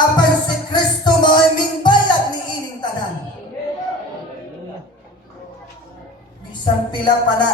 apan si Kristo mao'y mingbayad ni ining tanan. Bisan pila pa na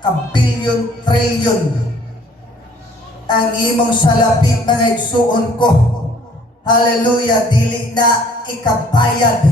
kabilyon, trilyon ang imong salapi mga igsuon ko. Hallelujah, dili na ikabayad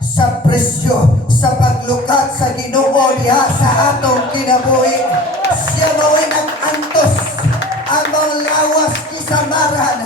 sa presyo sa paglukat sa Ginoo diha sa atong kinabuhi. Siya mao'y nag-antos ang mga lawas kisamaran,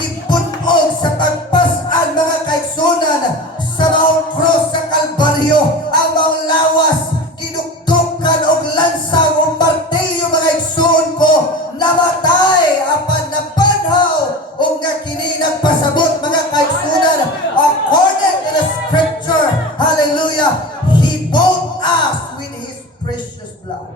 kipunog sa pagpas-an mga kaigsunan sa Mount Cross sa Kalbaryo. Ang mga lawas kinuktukan og lansaw o martilyo mga igsuon ko, namatay apan nabanhaw o nga kini nagpasabot mga kaigsunan according to the scripture. Hallelujah, He bought us with His precious blood.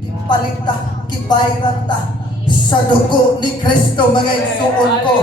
Kipalit kibayran ta sa dugo ni Kristo mga igsuon ko.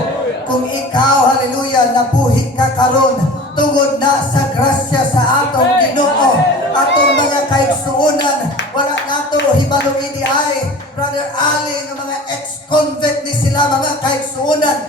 Kung ikaw, hallelujah, nabuhi ka karon tungod na sa grasya sa atong Ginoo, atong mga kaigsuonan, wala nato hibalo ini ay Brother Ali ng mga ex-convict ni sila mga kaigsuonan.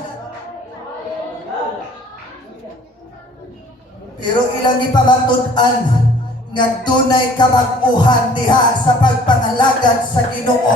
Pero ilang ipabatud-an nga dunay kabag-uhan diha sa pagpangalagad sa Ginoo.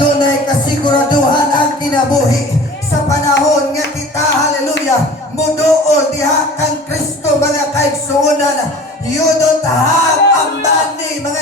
Dunay kasiguraduhan ang kinabuhi sa panahon nga kita, hallelujah, muduol diha kang Kristo mga kaigsuonan. You don't have a money mga